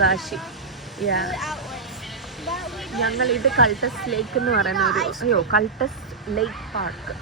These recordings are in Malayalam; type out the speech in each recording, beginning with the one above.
റാഷി. ഞങ്ങൾ ഇത് കൾട്ടസ് ലേക്ക് എന്ന് പറയുന്ന കൾട്ടസ് ലേക്ക് പാർക്ക്.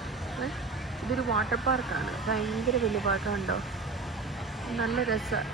ഇതൊരു വാട്ടർ പാർക്കാണ്. ഭയങ്കര വലിയ പാർക്കുണ്ടോ, നല്ല രസമാണ്.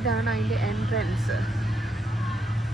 ഇതാണ് അതിൻ്റെ എൻട്രൻസ്.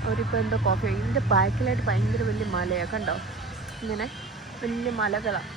അവരിപ്പോൾ എന്തോ കോഫി. ഇതിൻ്റെ ബാക്കിലായിട്ട് ഭയങ്കര വലിയ മലയാണ്, കണ്ടോ, ഇങ്ങനെ വലിയ മലകളാണ്.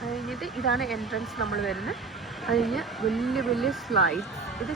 കഴിഞ്ഞിട്ട് ഇതാണ് എൻട്രൻസ് നമ്മൾ വരുന്നത്. കഴിഞ്ഞ് വലിയ വലിയ സ്ലൈഡ്. ഇത്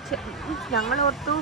ഞങ്ങളോർത്തു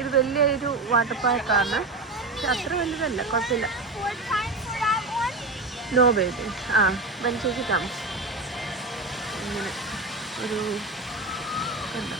ഇത് വലിയൊരു വാട്ടർ പാർക്കാണ്, പക്ഷെ അത്ര വലുതല്ല, കുഴപ്പമില്ല. No baby. when ചേച്ചി comes ഇങ്ങനെ ഒരു കണ്ടോ.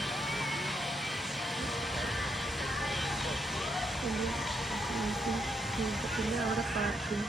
പിന്നെ അവിടെ parking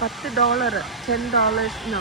$10, $10, no,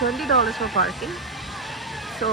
$20 for parking. So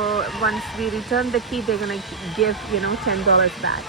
once we return the key, they're gonna give $10 back.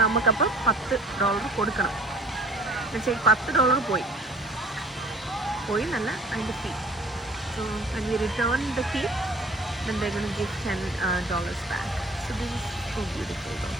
നമുക്കപ്പോൾ $10 കൊടുക്കണം. എന്നുവെച്ചാൽ $10 പോയി നല്ല അതിൻ്റെ ഫീ. So when we return the key, then they're gonna give $10 back. So this is so beautiful though.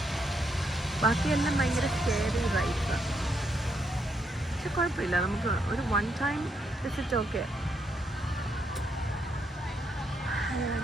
ബാക്കിയെല്ലാം ഭയങ്കര സ്കെയറി റൈഡ്സ്. പക്ഷെ കുഴപ്പമില്ല, നമുക്ക് ഒരു വൺ ടൈം വിസിറ്റ് ഓക്കെ.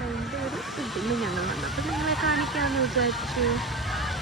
അതിൻ്റെ ഒരു ഇതിൽ ഞങ്ങൾ വന്നപ്പോൾ നിങ്ങളെ കാണിക്കാമെന്ന് വിചാരിച്ചു.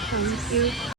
Thank you.